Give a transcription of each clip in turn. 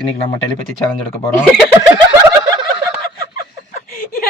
இன்னைக்கு நம்ம telepathy challenge எடுக்க போறோம்.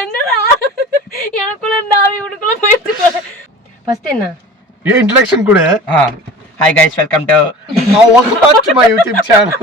என்னடா எனக்குள்ள நாவி உனக்குள்ள போயிட்டு போற. ஃபர்ஸ்ட் என்ன ये इंट्रोडक्शन கூட hi guys welcome to welcome to my YouTube channel.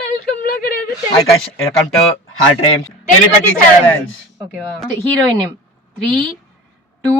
வெல்கம்ல கிடையாது. Hi guys welcome to heart dream telepathy challenge. ஓகேவா? Heroine name 3 2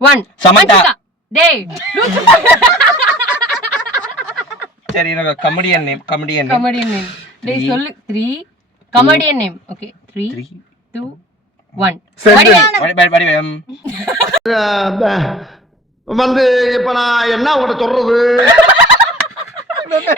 1 Samantha. டேய் சரி எனக்கு கமெடியன் நேம் டேய் சொல்லு 3 கமெடியன் நேம். ஓகே 3 2 1 படி வந்து இப்ப நான் என்ன உங்கள்ட்ட சொல்றது?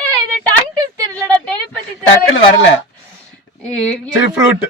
ஏய் இது டங் ட்விஸ்டர் இல்லடா டெலிபதி டக்குல வரல. சரி ஃப்ரூட்.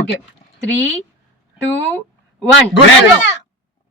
ஓகே 3 2 1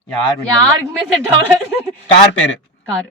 யாருக்குமே செட் ஆகல. கார் பேரு கார்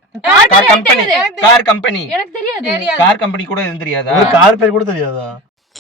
கம்பெனி எனக்கு தெரியாது. கார் கம்பெனி கூட எதுவும் தெரியாதா? ஒரு கார் பேர் கூட தெரியாதா?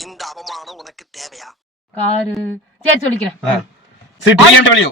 இந்த அவமானம் உனக்கு தேவையா? கார் சரி சொல்லிக்கிறேன். City BMW.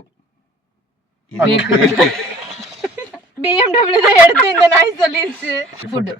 BMW தான் எடுத்து இந்த நாய் சொல்லிருச்சு. ஃபுட்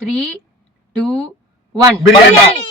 3 2 1 பிரியாணி.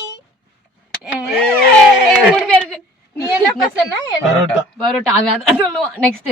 மூணு பேருக்கு நீ என்ன பசன்னா பரோட்டா. பரோட்டா அதான் சொல்லுவான். Next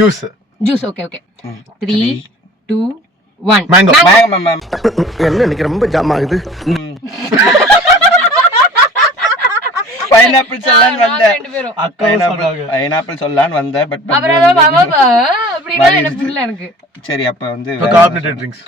juice. Okay 3 2 1 mango. என்ன இன்னைக்கு ரொம்ப ஜாம் ஆகுது. பைனாப்பிள் சொல்லலாம்னு வந்தேன். ரெண்டு பேரும் பைனாப்பிள் சொல்லலாம்னு வந்தேன் பட் அப்புறம் அப்படினா எனக்கு புரியல எனக்கு. சரி அப்ப வந்து கார்பனேட்டட் ட்ரிங்க்ஸ்.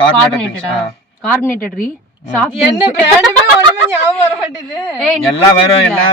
கார்பனேட்டட் சாஃப்ட் என்ன பிராண்டுமே ஒண்ணுமே ஞாபகம் வர மாட்டேங்குது. ஏய் எல்லாம்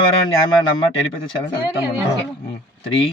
வரும் நம்ம டெலிபதி சேனல் செலக்ட் பண்ணோம். 3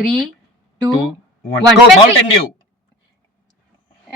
2 1 கோ மவுண்டன் டியூ.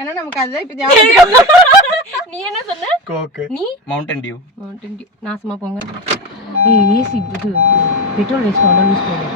ஏன்னா நமக்கு அதுதான் இப்ப ஞாபகம். நீ என்ன சொன்ன? கோக். நீ மவுண்டன் டியூ. நாசமா போங்க. ஏய் ஏசி இது பெட்ரோல் வேஸ்ட் ஆல்வேஸ் போடு.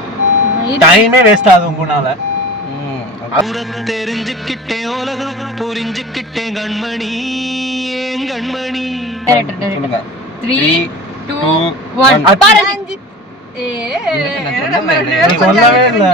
டைமே வேஸ்ட் ஆகுது உங்கனால. தெரிஞ்சுக்கிட்டே உலகம் புரிஞ்சுக்கிட்டே கண்மணி ஏன் கண்மணி. சொல்லுங்க. 3 2 1 பாரஞ்சி. நம்ம ரெண்டு பேரும் சொல்லவே இல்ல.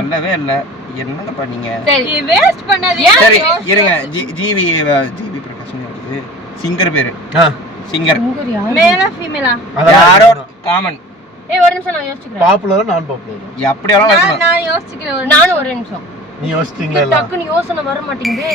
சொல்லவே இல்ல. என்னங்க பண்ணீங்க? சரி வேஸ்ட் பண்ணாதீங்க. சரி இருங்க. ஜிவி பிரகாஷ் வருது. சிங்கர் பேரு சிங்கர் மேலா ஃபீமேலா? யாரோ காமன். ஏய் ஒரு நிமிஷம் நான் யோசிக்கிறேன். பாப்புலரா நான் பாப்புலரா? அப்படி எல்லாம் இருக்கணும். நான் யோசிக்கிறேன். நானும் ஒரு நிமிஷம். நீ யோசிச்சீங்களா? டக்குனு யோசனை வர மாட்டேங்குது.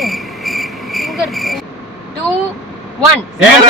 சிங்கர் 2 1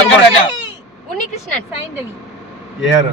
சங்கராஜா. உன்னிகிருஷ்ணன் சைந்தவி. ஏர்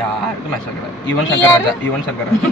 யாருக்கு மெசேஜ் கர? யுவன் சங்கராஜா.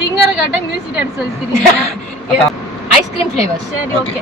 சிங்கர் கட்ட மியூசிக் டான்ஸ் சொல்லிட்டீங்க. Ice cream flavours. சரி ஓகே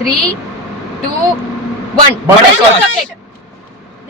3 2 1 பட்டர்ஸ்காட்ச்.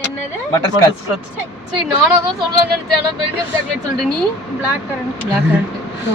என்னது? பட்டர்ஸ்காட்ச். சரி நானா தான் சொல்லலாம்னு நினைச்சேன். பெல்ஜியம் சாக்லேட் சொல்ற நீ. Black currant.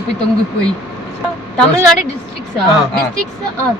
போய் தொங்கு போய். தமிழ்நாடு டிஸ்ட்ரிக்ட்ஸா?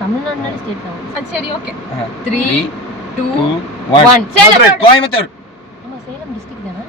தமிழ்நாடு ஸ்டேட் தான். சரி ஓகே 3 2 1 சேலம். கோயம்புத்தூர். ஆமா சேலம் டிஸ்ட்ரிக்ட் தானே?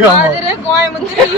மதுரை கோயம்புத்தூர்.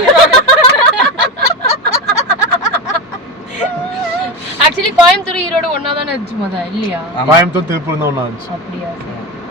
ஆக்சுவலி கோயம்புத்தூர் ஈரோடு ஒண்ணா தானே இருந்துச்சு மொத இல்லையா? கோயம்புத்தூர் திருப்பூர் தான் ஒண்ணா இருந்துச்சு. அப்படியா?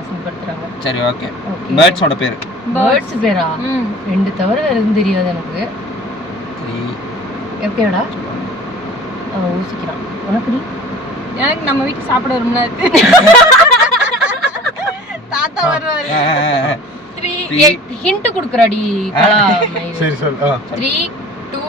அசிங்கப்படுத்துறாங்க. சரி ஓகே. பேர்ட்ஸோட பேரு. பேர்ட்ஸ் பேரா? ரெண்டு தவிர வேற எதுவும் தெரியாது எனக்கு. 3 ஓகேடா. யோசிக்கிறான். உனக்கு நீ? எனக்கு நம்ம வீட்டுக்கு சாப்பிட வரும்ல. தாத்தா வருவாரு. 3 ஹிண்ட் குடுக்குறாடி கலா. சரி சரி 3 2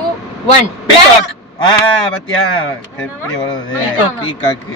1 பீகாக். பாத்தியா எப்படி வருது? பீகாக்.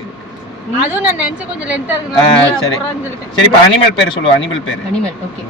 அதுவும் நான் நினைச்ச கொஞ்சம் லென்த்தா இருக்குன்னு சரி சொல்லிட்டேன். சரி இப்ப அனிமல் பேர் சொல்லுவா. அனிமல் பேர். அனிமல். ஓகே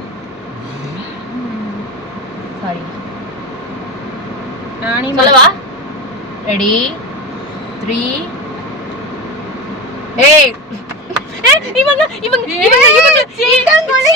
சாரி சொல்லவா? ரெடி 3 ஏய் இவங்க சீட்டங்கோலி.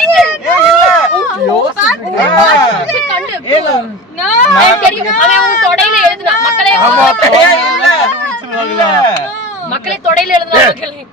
மக்களே தொடையில எழுதுனா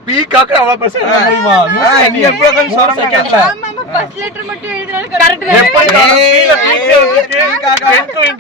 பீகாக் அவ்வளவு பெருசா எழுத முடியுமா? நீ எப்போ கொஞ்சம் சொல்ற கேட்கல. ஆமா ஃபர்ஸ்ட் லெட்டர் மட்டும் எழுதினால கரெக்ட் எப்படி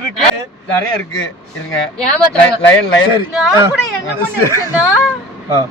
இருக்கு? நிறைய இருக்கு. இருங்க. ஏமாத்துறாங்க. லயன் நான் கூட என்ன பண்ணிச்சேன்னா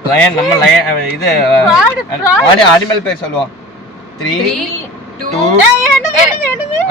லயன் நம்ம லயன் இது அனிமல் பேர் சொல்லுவோம். 3 2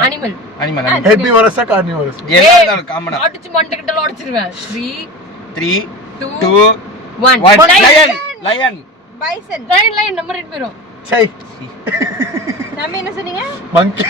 அனிமல். ஹெர்பிவரஸா கார்னிவரஸ்? எல்லாரும் காமனா அடிச்சு மண்டக்கிட்ட உடைச்சிருவேன். 3 2 1 லயன். பைசன். லைன் நம்பர் 2 பேரும் சை நம்ம என்ன சொன்னீங்க மங்கி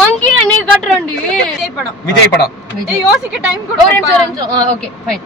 மங்கி அன்னைக்கு காட்டுறாண்டி. விஜய் படம். விஜய் படம். ஏய் யோசிக்க டைம் ஒரு கொடு. நிமிஷம். Okay fine.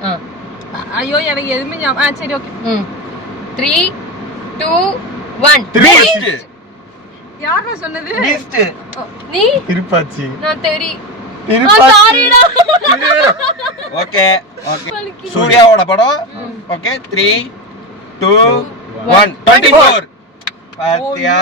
ஐயோ எனக்கு எதுமே ஞாபகம். சரி ஓகே. 3 2 1 Beast. யாரா சொன்னது? Beast. நீ திருப்பாச்சி நான் தெரி திருப்பாச்சி சாரிடா. Okay okay. சூர்யாவோட படம். ஓகே 3 2 1 24. பாத்தியா?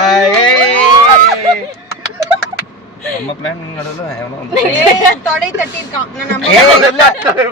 நம்ம பிளான் நடுவுல எவனோ வந்து ஏய் தொடை தட்டி இருக்கான். நான் ஏய் நம்ப இல்ல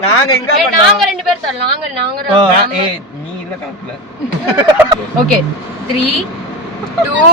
நாங்க எங்க ஏய், பண்ணோம்? நாங்க ரெண்டு பேர் தான். நாங்க ஏய் நீ இல்ல கணக்குல. ஓகே 3 2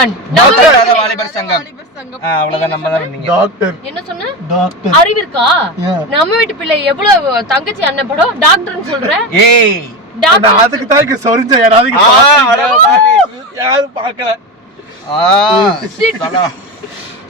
1 டாக்டர் வாலிபர் சங்கம். வாலிபர் சங்கம். அவ்வளவுதான் நம்ம தான் வந்தீங்க. டாக்டர் என்ன சொன்ன? டாக்டர் அறிவு இருக்கா? Yeah. நம்ம வீட்டு பிள்ளை எவ்வளவு தங்கச்சி அண்ணன் படம் டாக்டர்னு சொல்ற? ஏய் நான் டாக்டர் அதுக்கு தான் இங்க சொரிஞ்சேன் யாராவது இங்க யாரும் பார்க்கல.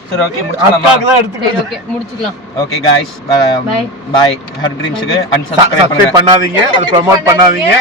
சரி ஓகே அக்காக்கு முடிச்சலாமா? தான் சரி எடுத்துக்கிறேன் ஓகே முடிச்சுக்கலாம். Okay guys Bye. Bye her ட்ரீம்ஸ்க்கு unsubscribe சப்ஸ்கிரைப் பண்ணுங்க. பண்ணாதீங்க அது ப்ரோமோட் பண்ணாதீங்க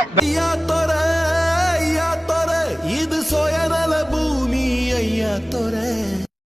இது சுயநல பூமி ஐயா தோர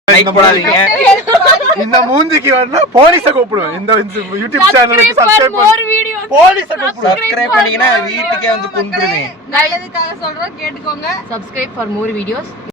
லைக் போடாதீங்க. இந்த மூஞ்சிக்கு வரனா போலீஸ கூப்பிடுவேன் இந்த யூடியூப் சேனலுக்கு Subscribe for சப்ஸ்கிரைப் more பண்ணு videos. போலீஸ கூப்பிடுவேன் சப்ஸ்கிரைப் பண்ணீங்கன்னா வீட்டுக்கே வந்து கொன்றுவேன். நல்லதுக்காக சொல்றோம் கேட்டுக்கோங்க. Subscribe for more videos.